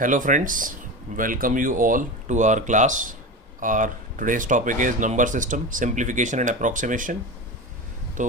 Hello friends, welcome you all to our class. Our today's topic is number system, simplification and approximation. तो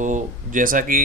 जैसा कि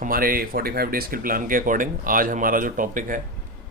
हमारे 45 days के plan के according आज हमारा जो टॉपिक है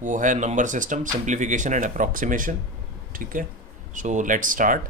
वो है number system, simplification and approximation. ठीक है, so let's start.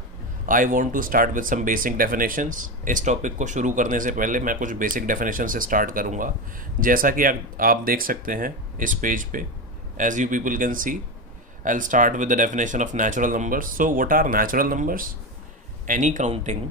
I want to start with some basic definitions. इस टॉपिक को शुरू करने से पहले मैं कुछ बेसिक डेफिनेशन से स्टार्ट करूँगा. जैसा कि आप देख सकते हैं इस पेज पे, as you people can see, I'll start with the definition of natural numbers. So what are natural numbers? Any counting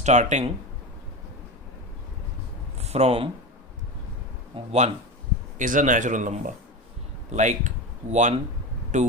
starting from 1 is a natural number, like 1, 2,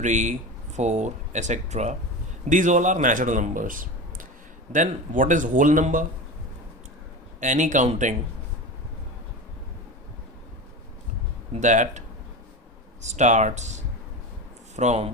3, 4, etc. These all are natural numbers. Then what is whole number? Any counting that starts from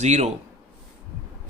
0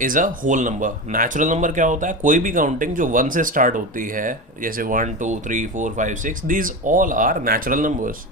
is a whole number. Natural number क्या होता है? कोई भी counting जो 1 से start होती है, जैसे 1, 2, 3, 4, 5, 6, these all are natural numbers.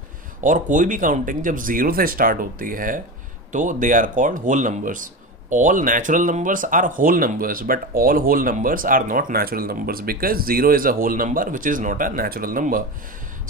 और कोई भी काउंटिंग जब 0 से स्टार्ट होती है तो they are called whole numbers. All natural numbers are whole numbers, but all whole numbers are not natural numbers because 0 is a whole number which is not a natural number.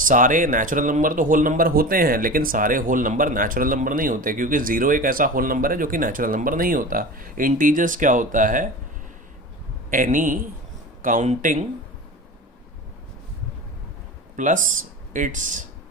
सारे natural number तो whole number होते हैं, लेकिन सारे whole number natural number नहीं होते, क्योंकि 0 एक ऐसा होल नंबर है जो कि नेचुरल नंबर नहीं होता. इंटीजर्स क्या होता है? Any counting plus it's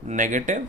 negative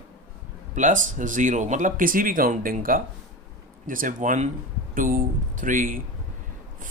plus 0, मतलब किसी भी काउंटिंग का, जैसे 1, 2, 3,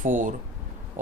4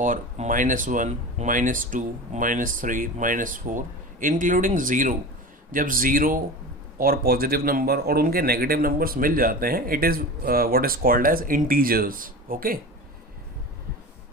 और -1, -2, -3, -4 इंक्लूडिंग 0. जब 0 और पॉजिटिव नंबर और उनके नेगेटिव नंबर्स मिल जाते हैं, it is what is called as integers. Okay,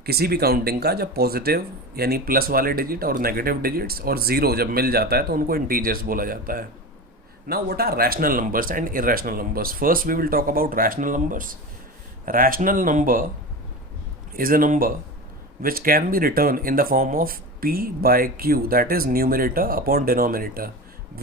किसी भी काउंटिंग का जब पॉजिटिव यानी प्लस वाले डिजिट और नेगेटिव डिजिट्स और 0 जब मिल जाता है तो उनको इंटीजर्स बोला जाता है. Now what are rational numbers and irrational numbers? First we will talk about rational numbers. Rational number is a number which can be written in the form of p by q, that is numerator upon denominator,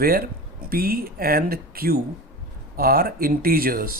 where p and q are integers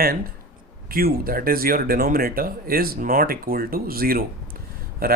and q, that is your denominator, is not equal to 0.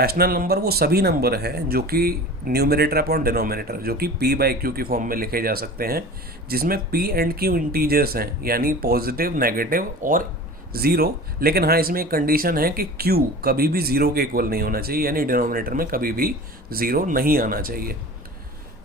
Rational number वो सभी number हैं जो कि numerator upon denominator, जो कि p by q की form में लिखे जा सकते हैं, जिसमें p एंड q इंटीजर्स हैं, यानी पॉजिटिव, नेगेटिव और 0. लेकिन हाँ, इसमें एक कंडीशन है कि q कभी भी 0 के इक्वल नहीं होना चाहिए, यानी डिनोमिनेटर में कभी भी 0 नहीं आना चाहिए.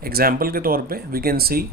एग्जाम्पल के तौर पे वी कैन सी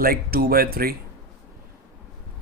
लाइक 2/3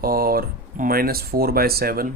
और -4/7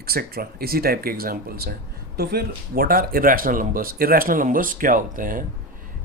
एक्सेट्रा. इसी टाइप के एग्जाम्पल्स हैं. तो फिर what are irrational numbers? Irrational numbers क्या होते हैं?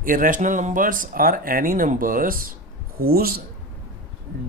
Irrational numbers are any numbers whose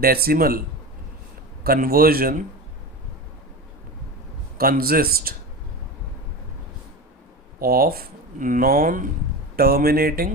decimal conversion consist of non-terminating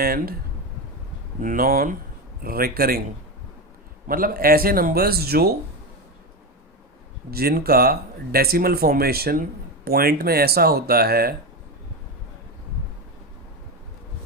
and non-recurring. मतलब ऐसे नंबर्स जिनका डेसिमल फॉर्मेशन पॉइंट में ऐसा होता है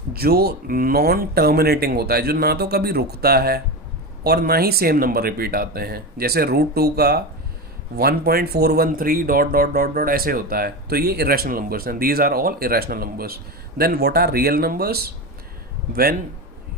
जो नॉन टर्मिनेटिंग होता है, जो ना तो कभी रुकता है और ना ही सेम नंबर रिपीट आते हैं. जैसे √2 का 1.413 डॉट डॉट डॉट डॉट ऐसे होता है. तो ये इरैशनल नंबर्स हैं. These are all irrational numbers. Then what are real numbers? When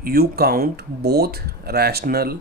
you count both rational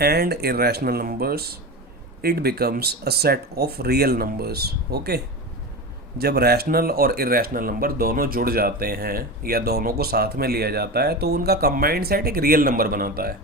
and irrational numbers, it becomes a set of real numbers. Okay, जब rational और irrational number दोनों जुड़ जाते हैं या दोनों को साथ में लिया जाता है तो उनका कंबाइंड सेट एक रियल नंबर बनाता है.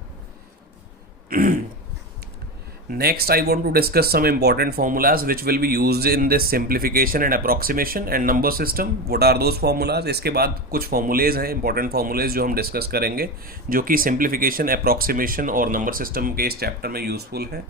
Next, I want to discuss some important formulas which will be used in this simplification and approximation and number system. What are those formulas? इसके बाद कुछ formulas हैं, important formulas जो हम discuss करेंगे, जो कि simplification, approximation और number system के इस chapter में useful है.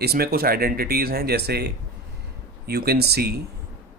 इसमें कुछ identities हैं, जैसे you can see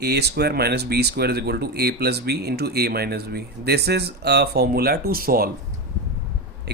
a square minus b square is equal to a plus b into a minus b. This is a formula to solve.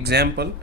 Example,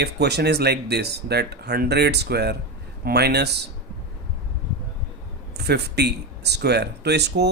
if question is like this, that 100 square minus 50 square, तो इसको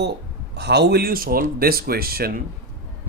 how will you solve this question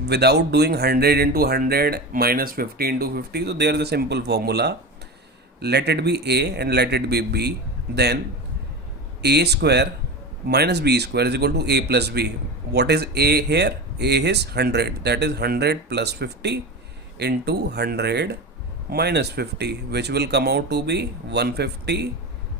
without doing 100 into 100 minus 50 into 50? So there is a simple formula. Let it be a and let it be b. Then a square minus b square is equal to a plus b. What is a here? A is 100. That is 100 plus 50 into 100 minus 50, which will come out to be 150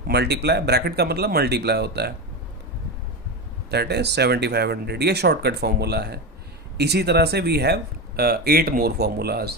multiply, bracket का मतलब multiply होता है, that is 7500. ये shortcut formula है. इसी तरह से we have 8 more formulas.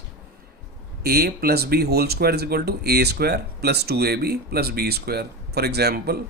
a plus B whole square is equal to A square plus 2ab plus B square. For example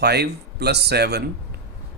5 plus 7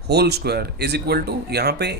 whole square is equal to, यहाँ पे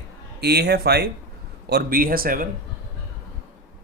a है 5 और b है 7.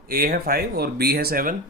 a है 5 और b है 7.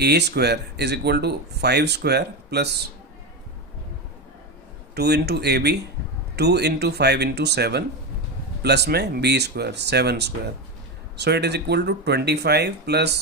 a square is equal to 5 square plus 2 into A B, 2 into 5 into 7 plus में b square 7 square. So it is equal to 25 plus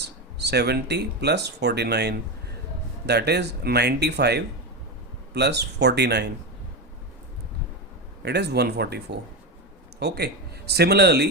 70 plus 49, that is 95 plus 49, it is 144. Okay, similarly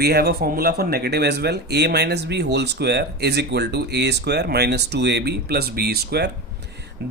we have a formula for negative as well. A minus b whole square is equal to a square minus 2ab plus b square.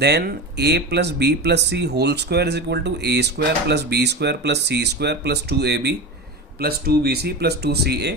Then a plus b plus c whole square is equal to a square plus b square plus c square plus 2ab plus 2bc plus 2ca.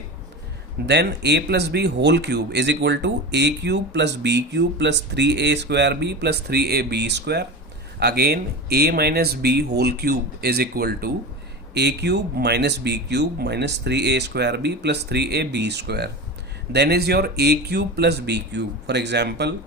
Then a plus b whole cube is equal to a cube plus b cube plus 3a square b plus 3ab square. Again a minus b whole cube is equal to a cube minus b cube minus 3a square b plus 3ab square. Then is your a cube plus b cube. For example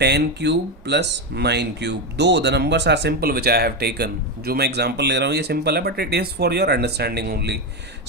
10 cube plus 9 cube. Though the numbers are simple which I have taken, जो मैं example ले रहा हूँ ये simple है, but it is for your understanding only.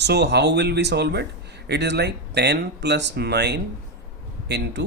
So how will we solve it? It is like 10 plus 9 into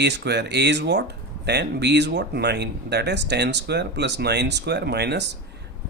a square. A is what? 10, b is what? 9. That is 10 square plus 9 square minus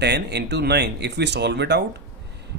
10 into 9. If we solve it out,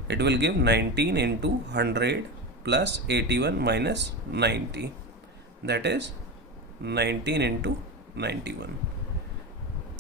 it will give 19 into 100 plus 81 minus 90. That is 19 into 91.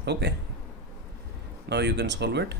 Okay. Now you can solve it.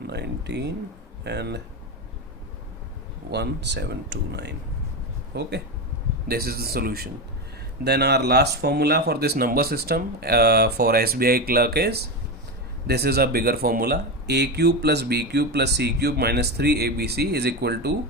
19 and 1729. Okay. This is the solution. Then our last formula for this number system for SBI clerk is, this is a bigger formula. A cube plus b cube plus c cube minus 3abc is equal to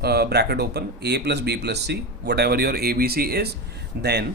bracket open a plus b plus c, whatever your abc is. Then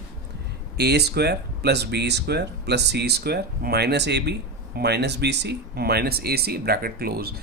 a square plus b square plus c square minus ab minus bc minus ac bracket close.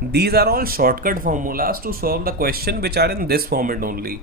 These are all shortcut formulas to solve the question which are in this format only.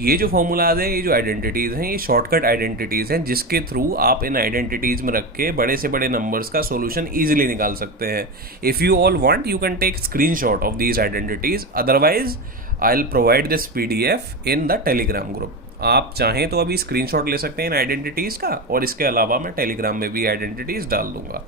ये जो formulas हैं, ये जो identities हैं, ये shortcut identities हैं जिसके through आप इन आइडेंटिटीज़ में रख के बड़े से बड़े नंबर्स का सोल्यूशन ईजिली निकाल सकते हैं. If you all want you can take screenshot of these identities, otherwise I will provide this PDF in the Telegram group. आप चाहें तो अभी स्क्रीनशॉट ले सकते हैं इन आइडेंटिटीज़ का, और इसके अलावा मैं टेलीग्राम में भी आइडेंटिटीज़ डाल दूंगा.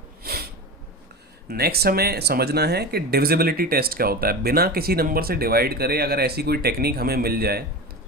नेक्स्ट हमें समझना है कि डिविजिबिलिटी टेस्ट क्या होता है. बिना किसी नंबर से डिवाइड करे अगर ऐसी कोई टेक्निक हमें मिल जाए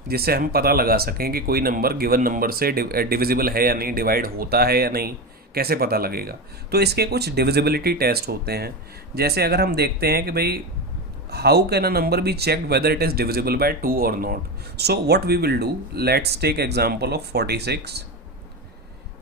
जिससे हम पता लगा सकें कि कोई नंबर गिवन नंबर से डिविजिबल है या नहीं, डिवाइड होता है या नहीं, कैसे पता लगेगा. तो इसके कुछ डिविजिबिलिटी टेस्ट होते हैं. जैसे अगर हम देखते हैं कि भाई how can a number be checked whether it is divisible by 2 और not. So what we will do, let's take example of 46.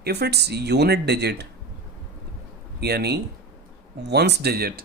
If it's unit digit यानी ones digit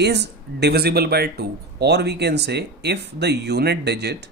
is divisible by 2, or we can say if the unit digit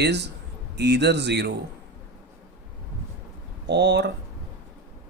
is either 0 or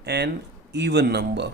an even number,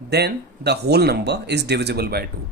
then the whole number is divisible by 2.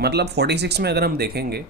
मतलब 46 में अगर हम देखेंगे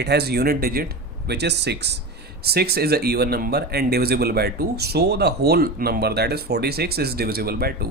it has unit digit which is 6. 6 is an even number and divisible by 2, so the whole number that is 46 is divisible by 2.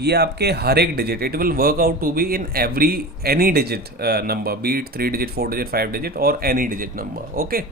ये आपके हर एक digit it will work out to be in any digit number, be it 3 digit, 4 digit, 5 digit or any digit number. Okay,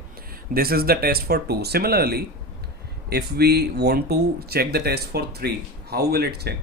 this is the test for 2. Similarly, if we want to check the test for 3, how will it check?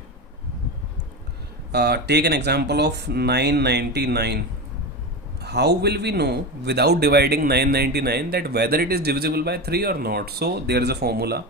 Take an example of 999. How will we know without dividing 999 that whether it is divisible by 3 or not? So there is a formula.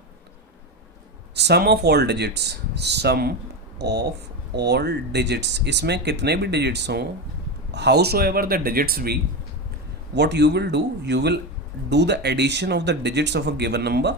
Sum of all digits, sum of all digits, इसमें कितने भी digits हों, howsoever the digits be, what you will do, you will do the addition of the digits of a given number.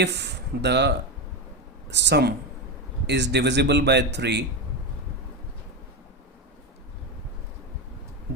If the sum is divisible by 3,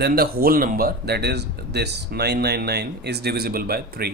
then the whole number, that is this 999, is divisible by 3.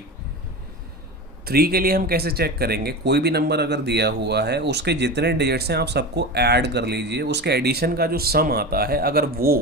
3 के लिए हम कैसे check करेंगे? कोई भी number अगर दिया हुआ है, उसके जितने डिजिट्स हैं आप सबको ऐड कर लीजिए, उसके एडिशन का जो सम आता है, अगर वो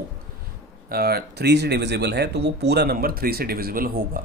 3 से डिविजिबल है तो वो पूरा नंबर 3 से डिविजिबल होगा.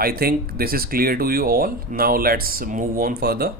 I think this is clear to you all. Now let's move on further.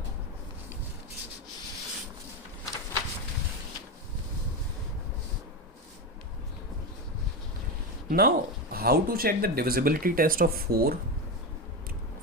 Now how to check the divisibility test of 4.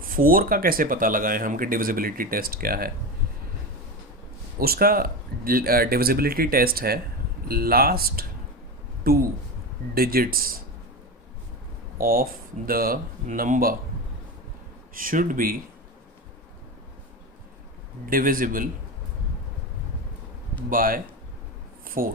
4 का कैसे पता लगाएं हम कि डिविजिबिलिटी टेस्ट क्या है? उसका डिविजिबिलिटी टेस्ट है last 2 digits of the number should be divisible by 4.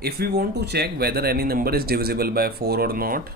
If we want to check whether any number is divisible by 4 or not,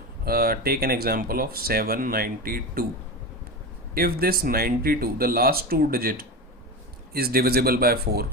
take an example of 792. If this 92, the last 2 digit, is divisible by 4,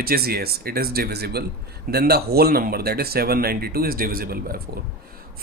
which is yes, it is divisible, then the whole number, that is 792, is divisible by 4.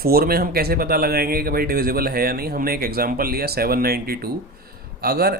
4 में हम कैसे पता लगाएंगे कि भाई divisible है या नहीं? हमने एक एग्जांपल लिया 792. अगर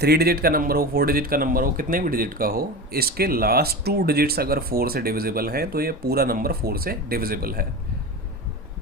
3 डिजिट का नंबर हो, 4 डिजिट का नंबर हो, कितने भी डिजिट का हो, इसके लास्ट 2 डिजिट्स अगर 4 से डिविजिबल हैं तो ये पूरा नंबर 4 से डिविजिबल है.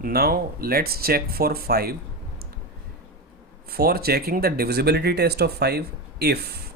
Now let's check for 5. For checking the divisibility test of 5, if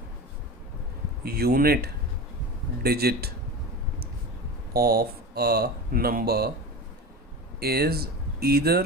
unit digit of a number is either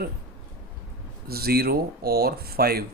0 or 5,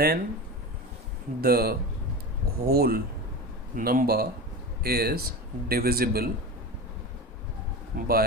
then the whole number is divisible by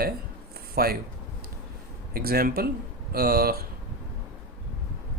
5. Example,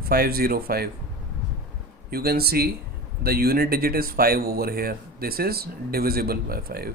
505. You can see the unit digit is 5 over here. This is divisible by 5.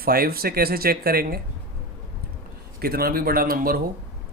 5 से कैसे check करेंगे? कितना भी बड़ा number हो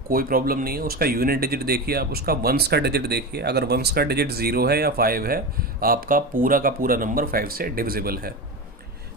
कोई problem नहीं है, उसका यूनिट डिजिट देखिए आप, उसका वंस का डिजिट देखिए. अगर वंस का डिजिट 0 है या 5 है, आपका पूरा का पूरा नंबर 5 से डिविजिबल है.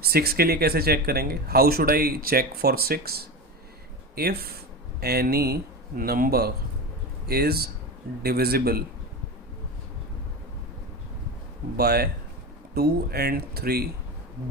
6 के लिए कैसे चेक करेंगे? How should I check for 6? If any number is divisible by 2 and 3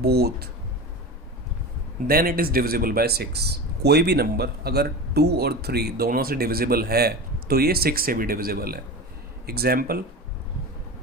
both, then it is divisible by 6. कोई भी नंबर अगर 2 और 3 दोनों से डिविजिबल है तो ये 6 से भी डिविजिबल है. एग्जाम्पल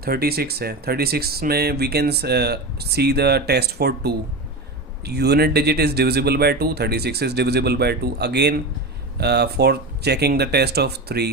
36 है. 36 में we can see the test for 2. Unit digit is divisible by 2, 36 is divisible by 2. Again, for checking the test of 3,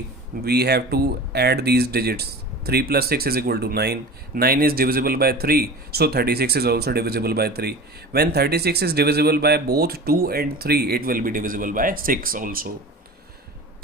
we have to add these digits. 3 plus 6 is equal to 9. 9 is divisible by 3, so 36 is also divisible by 3. When 36 is divisible by both 2 and 3, it will be divisible by 6 also.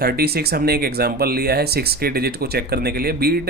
36 हमने एक example लिया है 6 के digit को check करने के लिए, be it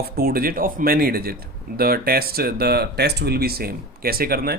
of 2 digit of many digit. The test will be same. कैसे करना है?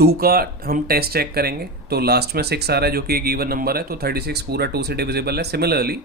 2 का हम टेस्ट चेक करेंगे तो लास्ट में 6 आ रहा है जो कि एक इवन नंबर है, तो 36 पूरा 2 से डिविजिबल है. सिमिलरली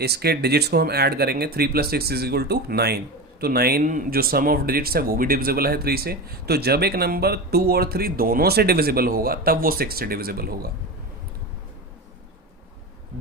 इसके डिजिट्स को हम ऐड करेंगे. 3 plus 6 is equal to 9. तो 9 जो सम ऑफ डिजिट्स है वो भी डिविजिबल है 3 से. तो जब एक नंबर 2 और 3 दोनों से डिविजिबल होगा तब वो 6 से डिविजिबल होगा.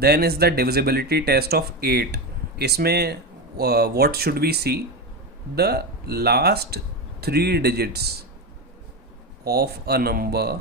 Then is the divisibility test of 8. इसमें what should we see? The last 3 digits of a number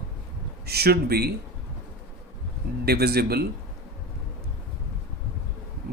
should be divisible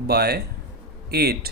by 8.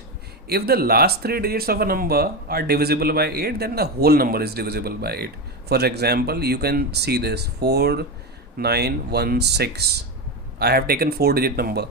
If the last 3 digits of a number are divisible by 8, then the whole number is divisible by 8. For example, you can see this 4916. I have taken 4 digit number.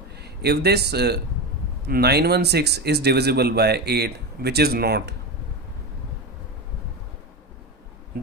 If this 916 is divisible by 8, which is not,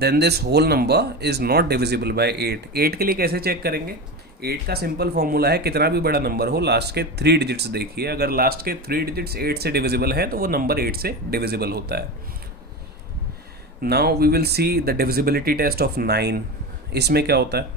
then this whole number is not divisible by 8. 8 के लिए कैसे check करेंगे? 8 का simple formula है, कितना भी बड़ा number हो लास्ट के 3 डिजिट्स देखिए, अगर लास्ट के 3 डिजिट्स 8 से डिविजिबल है तो वो नंबर 8 से डिविजिबल होता है. Now we will see the divisibility test of 9. इसमें क्या होता है?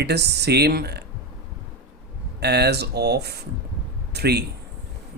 It is same as of 3,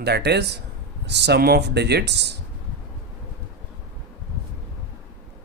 that is sum of digits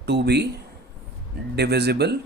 to be divisible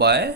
by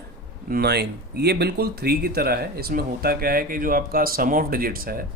9. ये बिल्कुल 3 की तरह है. इसमें होता क्या है कि जो आपका सम ऑफ डिजिट्स है,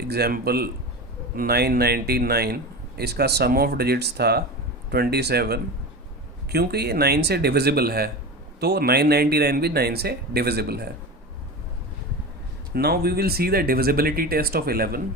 एग्जाम्पल 999, इसका सम ऑफ डिजिट्स था 27. क्योंकि ये 9 से डिविजिबल है तो 999 भी 9 से डिविजिबल है. Now we will see the divisibility test of 11.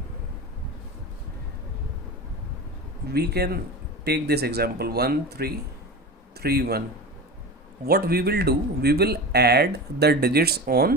We can take this example 1 3 3 1. What we will do, we will add the digits on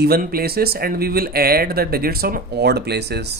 even places and we will add the digits on odd places.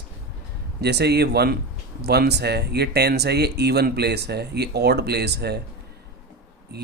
जैसे ये 1 1s है, ये 10s है, ये even place है, ये odd place है,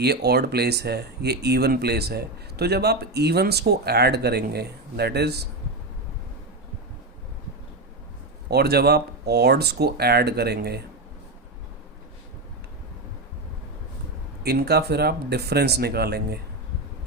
ये odd place है, ये even place है. तो जब आप evens को add करेंगे, that is, और जब आप odds को add करेंगे, इनका फिर आप डिफरेंस निकालेंगे.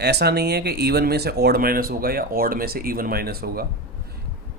ऐसा नहीं है कि इवन में से ऑड माइनस होगा या ऑड में से इवन माइनस होगा,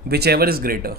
whichever is greater.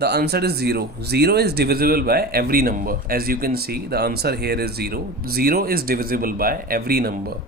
The answer is 0. 0 is divisible by every number. As you can see the answer here is 0. 0 is divisible by every number.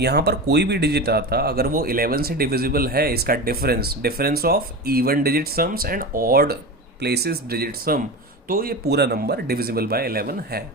यहाँ पर कोई भी डिजिट आता, अगर वो 11 से डिविजिबल है, इसका difference of even digit sums and odd places digit सम, तो ये पूरा नंबर डिविजिबल बाय 11 है.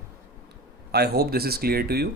I hope this is clear to you.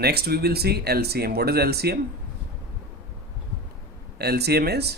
Next we will see LCM. What is LCM? LCM is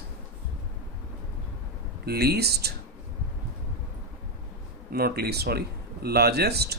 largest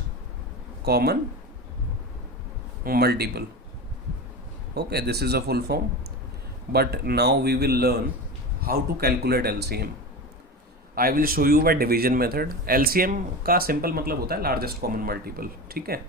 common multiple. Okay, this is a full form. But now we will learn how to calculate LCM. I will show you by division method. LCM का simple मतलब होता है largest common multiple. ठीक है.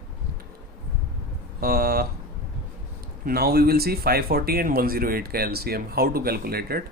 Now we will see 540 and 108 का LCM, how to calculate it.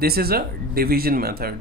This is a division method.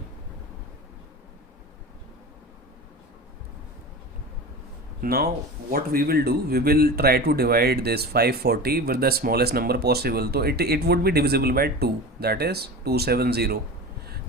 Now what we will do, we will try to divide this 540 with the smallest number possible. So it would be divisible by 2, that is 270.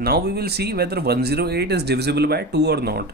Now we will see whether 108 is divisible by 2 or not.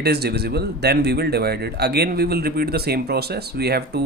It is divisible, then we will divide it. Again we will repeat the same process. We have to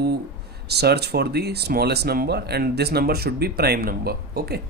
search for the smallest number and this number should be prime number. Okay.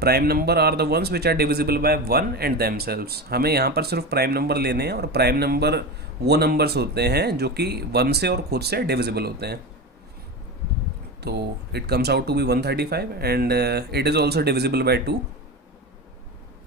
Prime number are the ones which are divisible by 1 and themselves. हमें यहाँ पर सिर्फ prime number लेने हैं और prime number वो numbers होते हैं जो कि 1 से और खुद से divisible होते हैं. तो it comes out to be 135 and it is also divisible by 2,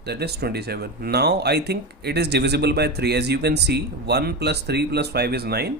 that is 27. Now I think it is divisible by 3. As you can see 1 plus 3 plus 5 is 9.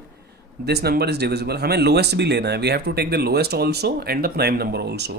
This number is divisible. हमें lowest भी लेना है. We have to take the lowest also and the prime number also.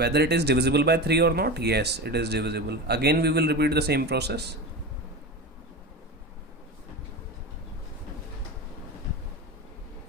Whether it is divisible by 3 or not, yes, it is divisible. Again we will repeat the same process.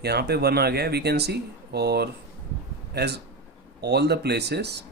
यहाँ पे 1 आ गया, we can see, और as all the places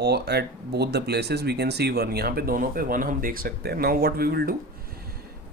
और at both the places we can see 1. यहाँ पे दोनों पे 1 हम देख सकते हैं. Now what we will do,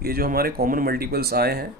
ये जो हमारे कॉमन मल्टीपल्स आए हैं,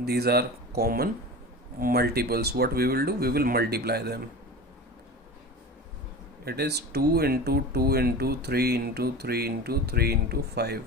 these are common multiples. What we will do, we will multiply them. It is 2 into 2 into 3 into 3 into 3 into 5.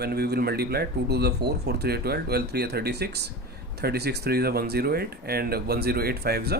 When we will multiply 2 to the 4, 4 3 12, 12 3 36, 36 3 is a 108 and 108 5 is a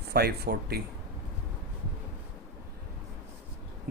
540.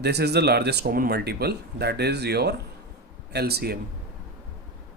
This is the largest common multiple, that is your LCM.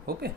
Okay.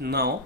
Now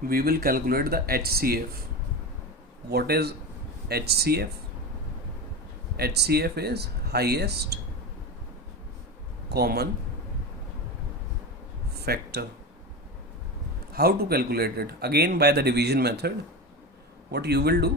we will calculate the HCF. What is HCF? HCF is highest common factor. How to calculate it? Again by the division method. What you will do?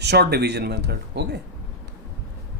Short division method. Okay.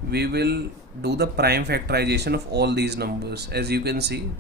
We will do the prime factorization of all these numbers. As you can see,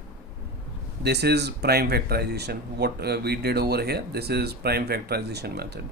this is prime factorization. What we did over here, this is prime factorization method.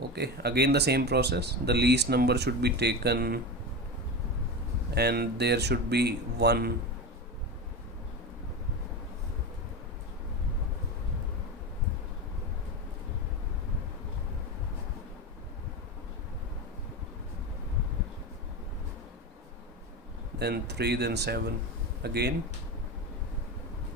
Okay, again the same process. The least number should be taken and there should be 1. Then 3, then 7 again.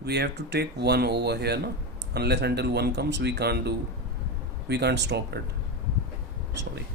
We have to take 1 over here, no? Unless until 1 comes, we can't stop it. Sorry.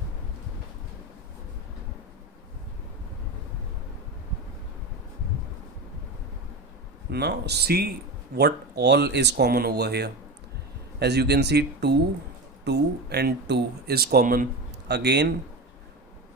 Now see what all is common over here. As you can see, 2, 2 and 2 is common. Again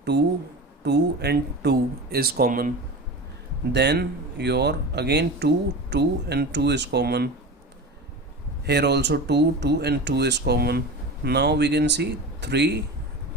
2, 2 and 2 is common. Then your again 2, 2 and 2 is common. Here also 2, 2 and 2 is common. Now we can see 3,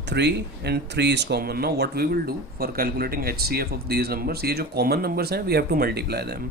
3 and 3 is common. Now what we will do for calculating HCF of these numbers, ये जो common numbers हैं, we have to multiply them.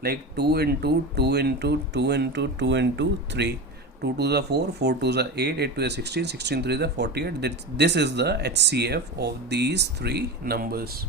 Like 2 into 2 into 2 into 2 into 3. 2 2s are 4, 4 2s are 8, 8 2 is 16, 16 3s are 48. This is the HCF of these three numbers.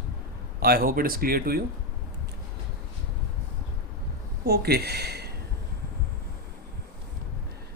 I hope it is clear to you. Okay.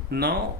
Now,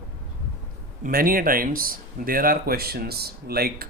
many a times there are questions like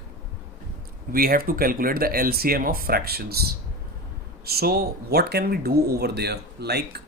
we have to calculate the LCM of fractions. So what can we do over there? Like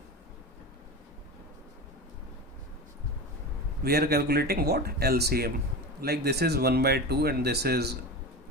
we are calculating what? LCM. Like this is 1 by 2 and this is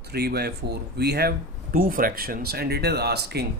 3 by 4. We have two fractions and it is asking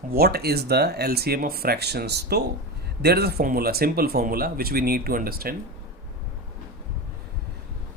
what is the LCM of fractions. So there is a formula, simple formula which we need to understand.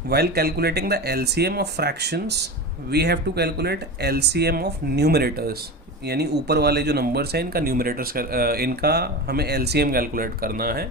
While calculating the LCM of fractions, we have to calculate LCM of numerators. यानी ऊपर वाले जो numbers हैं इनका numerators इनका हमें LCM calculate करना है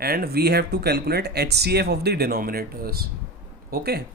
and we have to calculate HCF of the denominators. Okay.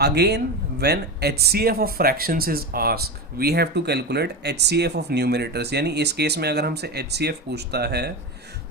Again, when HCF of fractions is asked, we have to calculate HCF of numerators. यानी इस केस में अगर हमसे HCF पूछता है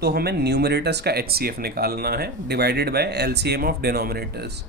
तो हमें न्यूमरेटर्स का HCF निकालना है divided by LCM of denominators,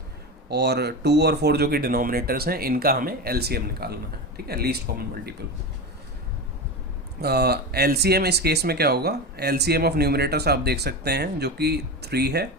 और 2 और 4 जो कि डिनोमिनेटर्स हैं इनका हमें LCM निकालना है. ठीक है, लीस्ट कॉमन मल्टीपल. LCM इस केस में क्या होगा? LCM ऑफ न्यूमरेटर्स आप देख सकते हैं जो कि 3 है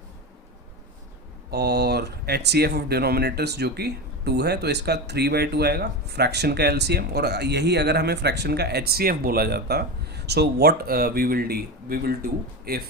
और HCF ऑफ डिनोमिनेटर्स जो कि 2 है, तो इसका 3 by 2 आएगा फ्रैक्शन का LCM. और यही अगर हमें फ्रैक्शन का HCF बोला जाता, so what we will do if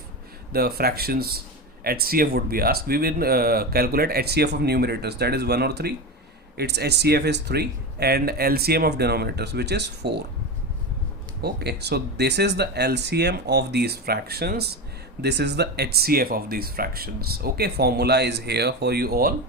the fractions HCF would be asked, we will calculate HCF of numerators, that is 1 or 3. Its HCF is 3 and LCM of denominators which is 4. Okay, so this is the LCM of these fractions. This is the HCF of these fractions. Okay, formula is here for you all.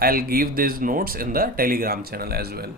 I'll give these notes in the Telegram channel as well.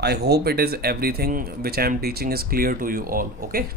I hope it is everything which I am teaching is clear to you all. Okay.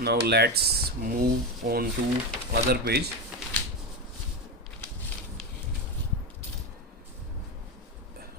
Now let's move on to other page.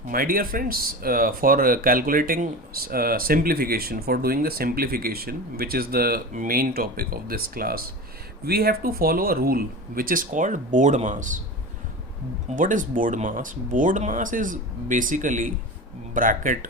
My dear friends, for calculating simplification, for doing the simplification, which is the main topic of this class, we have to follow a rule which is called board mass. What is board mass? Board mass is basically bracket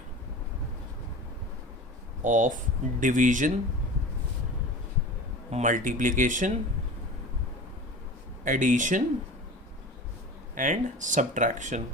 of division, multiplication, addition and subtraction.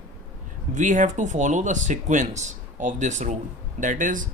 We have to follow the sequence of this rule, that is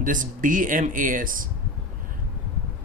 this DMAS.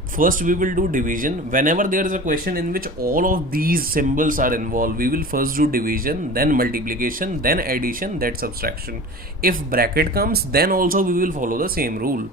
First we will do division. Whenever there is a question in which all of these symbols are involved, we will first do division, then multiplication, then addition, then subtraction. If bracket comes, then also we will follow the same rule.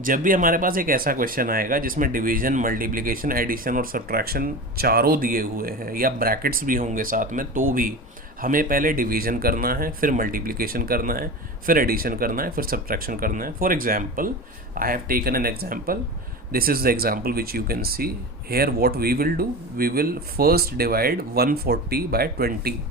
जब भी हमारे पास एक ऐसा question आएगा जिसमें division, multiplication, addition और subtraction चारों दिए हुए हैं या ब्रैकेट्स भी होंगे साथ में, तो भी हमें पहले डिवीजन करना है, फिर मल्टीप्लिकेशन करना है, फिर एडिशन करना है, फिर सब्ट्रैक्शन करना है. For example, I have taken an example. This is the example which you can see here. What we will do, we will first divide 140 by 20,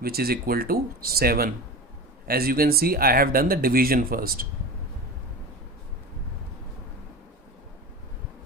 which is equal to 7. As you can see, I have done the division first.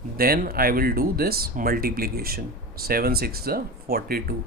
Then I will do this multiplication. 7 6 is 42.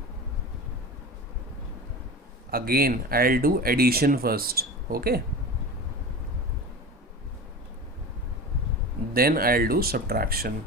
Again I'll do addition first. Okay, then I'll do subtraction.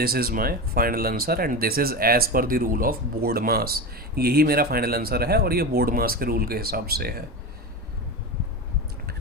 This is my final answer and this is as per the rule of board mass. यही मेरा final answer है और ये board मास के rule के हिसाब से है.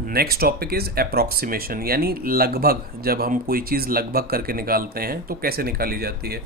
नेक्स्ट टॉपिक इज अप्रॉक्सीमेशन, यानी लगभग. जब हम कोई चीज़ लगभग करके निकालते हैं तो कैसे निकाली जाती है.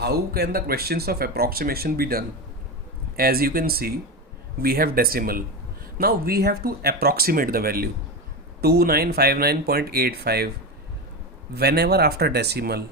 How can the questions of approximation be done. As you can see, we have decimal. Now we have to approximate the value 2959.85. Whenever after decimal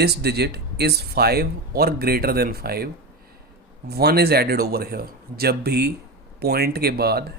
this digit is 5 or greater than 5, 1 is added over here. जब भी point के बाद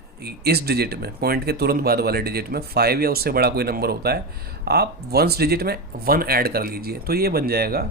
इस digit में, point के तुरंत बाद वाले डिजिट में 5 या उससे बड़ा कोई नंबर होता है, आप वंस डिजिट में 1 ऐड कर लीजिए तो ये बन जाएगा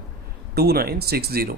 2960.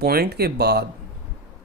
पॉइंट के बाद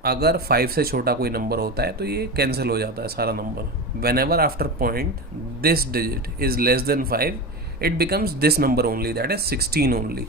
अगर 5 से छोटा कोई नंबर होता है तो ये कैंसिल हो जाता है सारा number. Whenever after point this digit is less than 5, it becomes this number only, that is 16 only.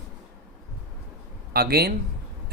Again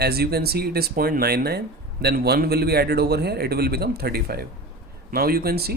as you can see it is 0.99, then 1 will be added over here, it will become 35. Now you can see,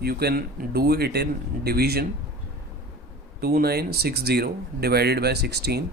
you can do it in division. 2960 divided by 16.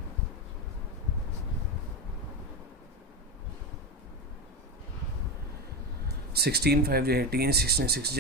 16 5 18, 16 6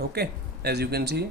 okay, as you can see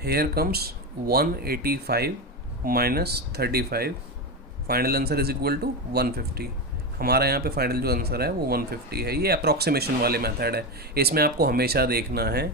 here comes 185 minus 35. Final answer is equal to 150. हमारा यहाँ पे final जो answer है वो 150 है. ये approximation वाले method है. इसमें आपको हमेशा देखना है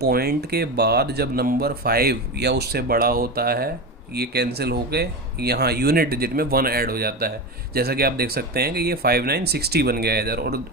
पॉइंट के बाद जब नंबर 5 या उससे बड़ा होता है ये कैंसिल होके यहाँ यूनिट डिजिट में 1 ऐड हो जाता है. जैसा कि आप देख सकते हैं कि ये 5960 बन गया है इधर, और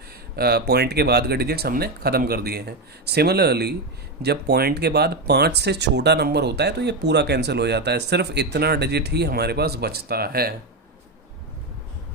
पॉइंट के बाद के डिजिट्स हमने ख़त्म कर दिए हैं. सिमिलरली जब पॉइंट के बाद 5 से छोटा नंबर होता है तो ये पूरा कैंसिल हो जाता है, सिर्फ इतना डिजिट ही हमारे पास बचता है.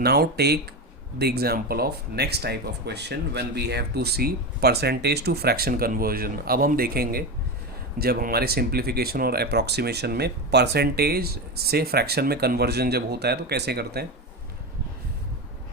Now take the example of next type of question when we have to see percentage to fraction conversion. अब हम देखेंगे जब हमारे सिंप्लीफिकेशन और अप्रॉक्सीमेशन में परसेंटेज से फ्रैक्शन में कन्वर्जन जब होता है तो कैसे करते हैं.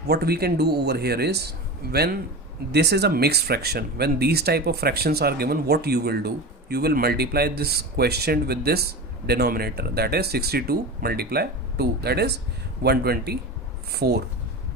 What we can do over here is when this is a mixed fraction, when these type of fractions are given, what you will do, you will multiply this quotient with this denominator, that is 62 multiply 2, that is 124.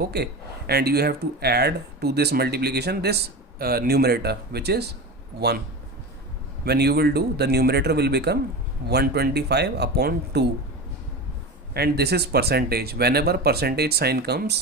Okay, and you have to add to this multiplication this numerator which is 1. When you will do, the numerator will become 125 upon 2, and this is percentage. Whenever percentage sign comes,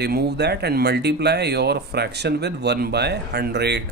remove that and multiply your fraction with 1 by 100.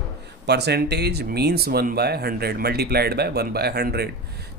Percentage means 1 by 100 multiplied by 1 by 100.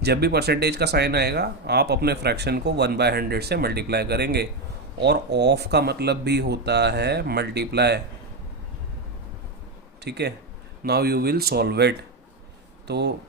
जब भी percentage का sign आएगा आप अपने fraction को 1 by 100 से multiply करेंगे, और ऑफ का मतलब भी होता है मल्टीप्लाई. ठीक है, now you will solve it. तो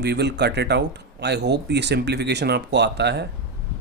we will cut it out. I hope ये सिंप्लीफिकेशन आपको आता है.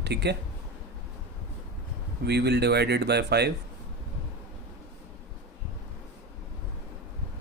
ठीक है, we will divide it by 5.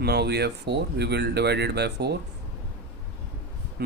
Now we have 4, we will divide it by 4.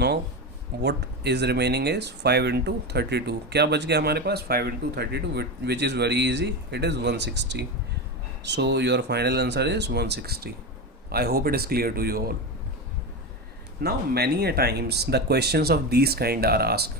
Now what is remaining is 5 into 32. क्या बच गया हमारे पास? 5 into 32, which is very easy, it is 160. So your final answer is 160. I hope it is clear to you all. Now many a times the questions of these kind are asked.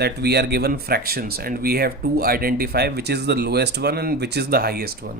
That we are given fractions and we have to identify which is the lowest one and which is the highest one.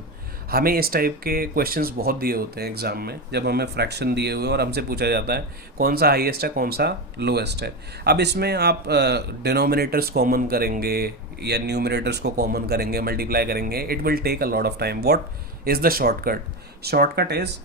हमें इस type के questions बहुत दिए होते हैं exam में, जब हमें फ्रैक्शन दिए हुए और हमसे पूछा जाता है कौन सा हाईएस्ट है कौन सा लोएस्ट है. अब इसमें आप डिनोमिनेटर्स कॉमन करेंगे या न्यूमरेटर्स को कॉमन करेंगे, मल्टीप्लाई करेंगे, it will take a lot of time. What is the shortcut? Shortcut is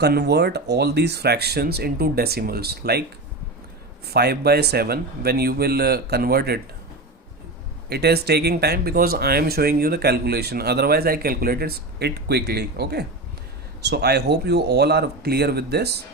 convert all these fractions into decimals. Like 5 by 7, when you will convert it, it is taking time because I am showing you the calculation, otherwise I calculated it quickly. Okay, so I hope you all are clear with this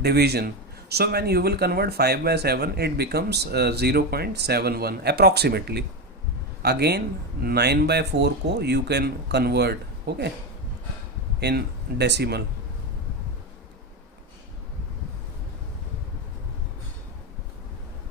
division. So when you will convert 5 by 7, it becomes 0.71 approximately. Again 9 by 4 को you can convert, okay, in decimal.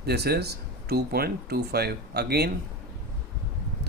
This is 2.25. Again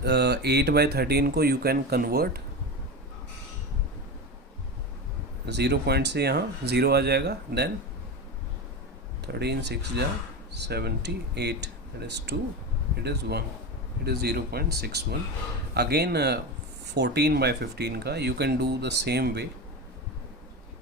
8 by 13 को you can convert, 0 point से यहाँ 0 आ जाएगा, then 13 6 जा 78, it is 2, it is 1, it is 0.61. Again 14 by 15 का you can do the same way.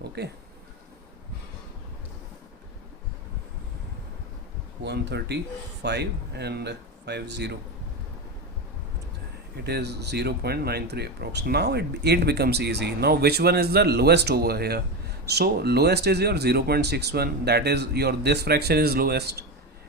Okay, 135 and 50, it is 0.93 approx. Now it becomes easy. Now which one is the lowest over here? So lowest is your 0.61, that is your, this fraction is lowest.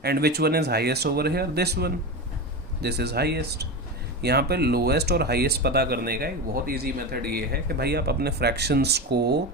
And which one is highest over here? This one, this is highest. यहाँ पे lowest और highest पता करने का एक बहुत easy method ये है कि भाई आप अपने फ्रैक्शंस को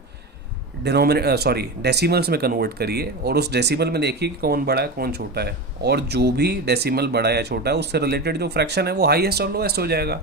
डेसिमल्स में कन्वर्ट करिए और उस डेसिमल में देखिए कि कौन बड़ा है कौन छोटा है, और जो भी डेसिमल बड़ा या छोटा है उससे रिलेटेड जो फ्रैक्शन है वो हाईएस्ट और लोएस्ट हो जाएगा.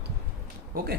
Okay,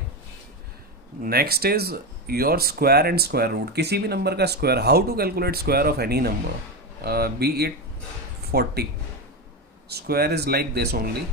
next is your square and square root. किसी भी नंबर का square, how to calculate square of any number, be it 40. Square is like this only.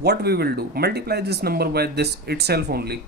What we will do? Multiply this number by this itself only.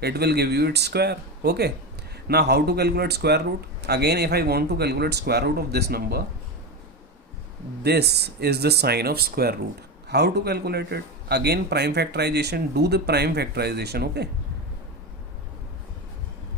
It will give you its square. Okay. Now how to calculate square root? Again, if I want to calculate square root of this number, this is the sign of square root. How to calculate it? Again, prime factorization. Do the prime factorization. Okay.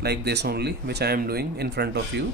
Like this only, which I am doing in front of you.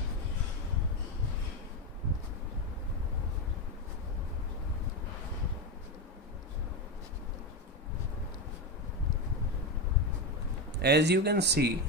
As you can see,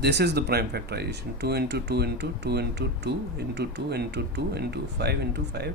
this is the prime factorization. 2 into 2 into 2 into 2 into 2 into 2 into 5 into 5.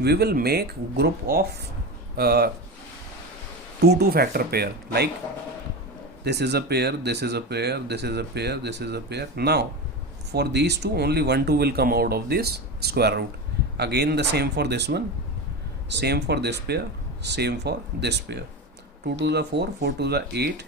We will make group of 2 factor pair. Like this is a pair, this is a pair, this is a pair, this is a pair. Now for these two, only 1 2 will come out of this square root. Again the same for this one, same for this pair, same for this pair. 2 to the 4, 4 to the 8,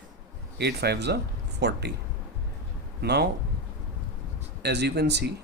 8 5s are 40. Now as you can see,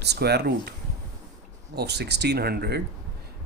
square root of 1600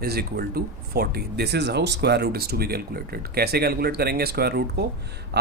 is equal to 40. This is how square root is to be calculated. कैसे calculate करेंगे square root को?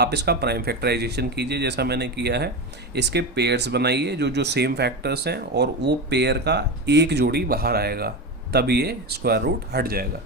आप इसका prime factorisation कीजिए जैसा मैंने किया है. इसके पेयर्स बनाइए जो जो सेम फैक्टर्स हैं, और वो पेयर का एक जोड़ी बाहर आएगा, तब ये स्क्वायर रूट हट जाएगा.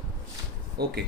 Okay,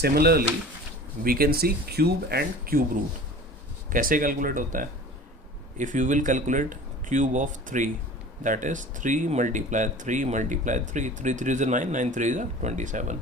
similarly we can see cube and cube root. कैसे कैलकुलेट होता है? If you will calculate cube of 3, that is 3 multiply 3 multiply 3, 3 3 is 9, 9 3 is 27.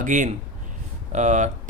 Again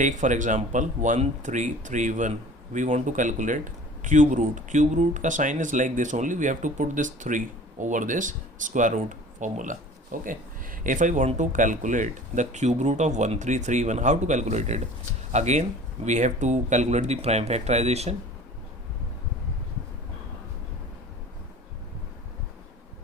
take for example 1 3 3 1. We want to calculate cube root. Cube root का sign is like this only. We have to put this 3 over this square root formula. Okay, if I want to calculate the cube root of 1331, how to calculate it? Again we have to calculate the prime factorization.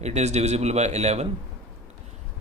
It is divisible by 11.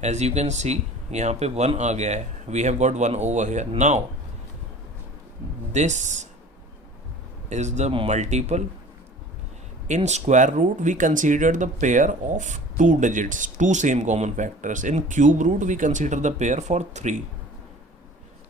As you can see, यहाँ पे 1 आ गया है. We have got 1 over here. Now this is the multiple. In square root we consider the pair of 2 digits, 2 same common factors. In cube root we consider the pair for 3.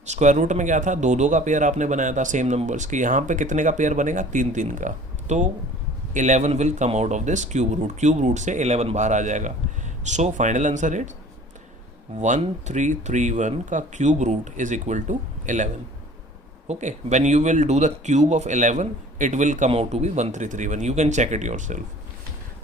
Square root में क्या था? 2 2 का pair आपने बनाया था same numbers के. यहाँ पे कितने का पेयर बनेगा? 3 3 का. तो 11 will come out of this cube root. Cube root से 11 बाहर आ जाएगा. सो फाइनल आंसर इज 1331 का cube root is equal to 11. Okay, when you will do the cube of 11, it will come out to be 1331. You can check it yourself.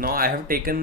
Now I have taken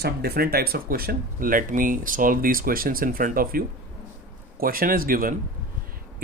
some different types of question. Let me solve these questions in front of you. Question is given: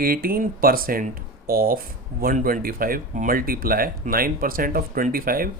18% of 125 multiply 9% of 25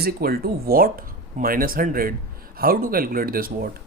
is equal to what minus 100. How to calculate this what?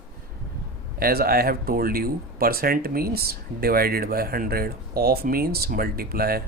As I have told you, percent means divided by 100, off means multiply.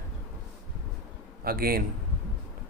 Again,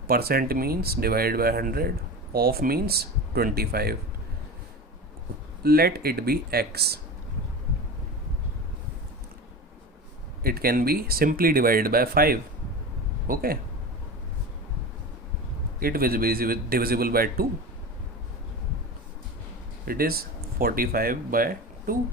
percent means divided by 100, off means 25. Let it be x. It can be simply divided by 5. Okay. It is divisible by 2. It is 45 by 2.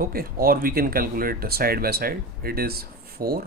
Okay, or we can calculate side by side. It is 4,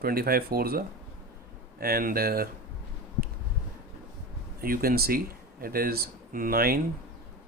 25 fours are, and you can see it is 9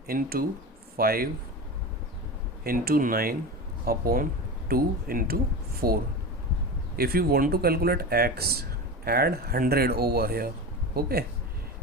into 5 into 9 upon 2 into 4. If you want to calculate x, add 100 over here. Okay,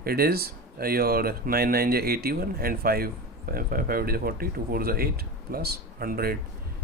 it is your 9 9 is 81 and 5 is 40, 2 4 is 8 plus 100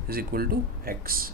is equal to x.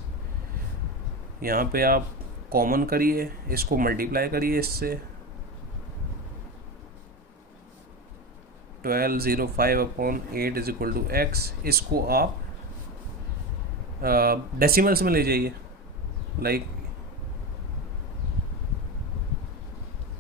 यहाँ पे आप common करिए, इसको multiply करिए इससे, 1205 upon 8 is equal to X. इसको आप decimals में ले जाइए,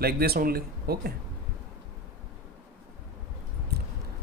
like this only. Okay,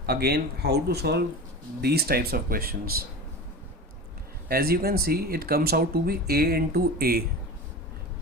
again, how to solve these types of questions? As you can see, it comes out to be a into a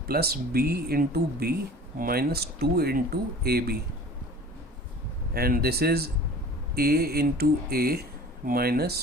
plus b into b minus 2 into ab, and this is a into a minus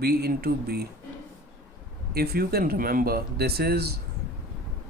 b into b. If you can remember, this is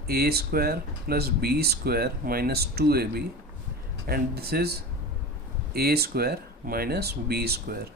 a square plus b square minus 2ab, and this is a square minus b square.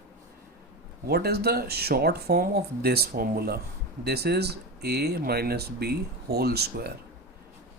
What is the short form of this formula? This is a minus b whole square.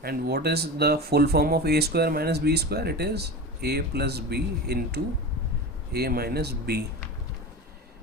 And what is the full form of a square minus b square? It is a plus b into a minus b.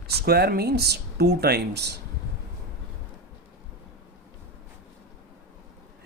Square means 2 times.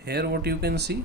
Here what you can see,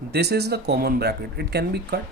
this is the common bracket. It can be cut.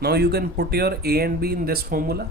Now you can put your a and b in this formula.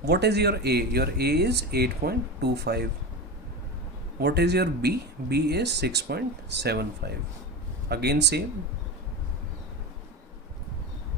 What is your a? Your a is 8.25. What is your b? B is 6.75. Again same.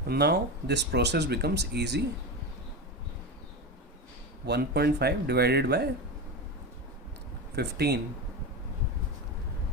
Now this process becomes easy. 1.5 divided by 15.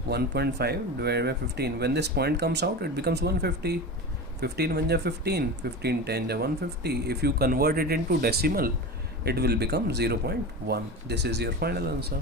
1.5 divided by 15. When this point comes out, it becomes 150. 15 1 ja 15, 15 10 ja 150. If you convert it into decimal, it will become 0.1. This is your final answer.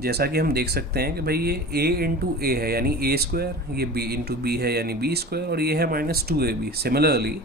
जैसा कि हम देख सकते हैं कि भाई ये a into ए है यानी a स्क्वायर, ये b इंटू बी है यानी b स्क्वायर, और ये है माइनस 2ab. सिमिलरली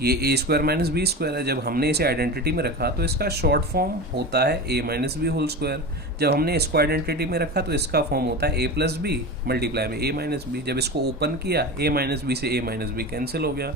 ये a square minus b square है. जब हमने इसे आइडेंटिटी में रखा तो इसका शॉर्ट फॉर्म होता है a minus b whole square. जब हमने इसको आइडेंटिटी में रखा तो इसका फॉर्म होता है a प्लस बी मल्टीप्लाई में a माइनस बी. जब इसको ओपन किया, a माइनस बी से a माइनस बी कैंसिल हो गया.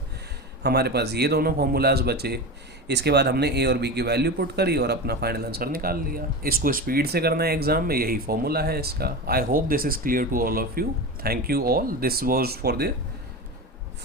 हमारे पास ये दोनों फॉर्मूलाज बचे. इसके बाद हमने a और b की वैल्यू पुट करी और अपना फाइनल आंसर निकाल लिया. इसको स्पीड से करना है एग्जाम में, यही फॉर्मूला है इसका. I hope this is clear to all of you. Thank you all. This was for the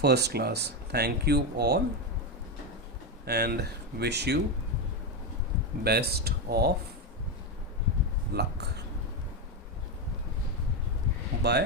first class. Thank you all and wish you best of luck. By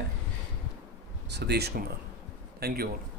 Satish Kumar. Thank you all.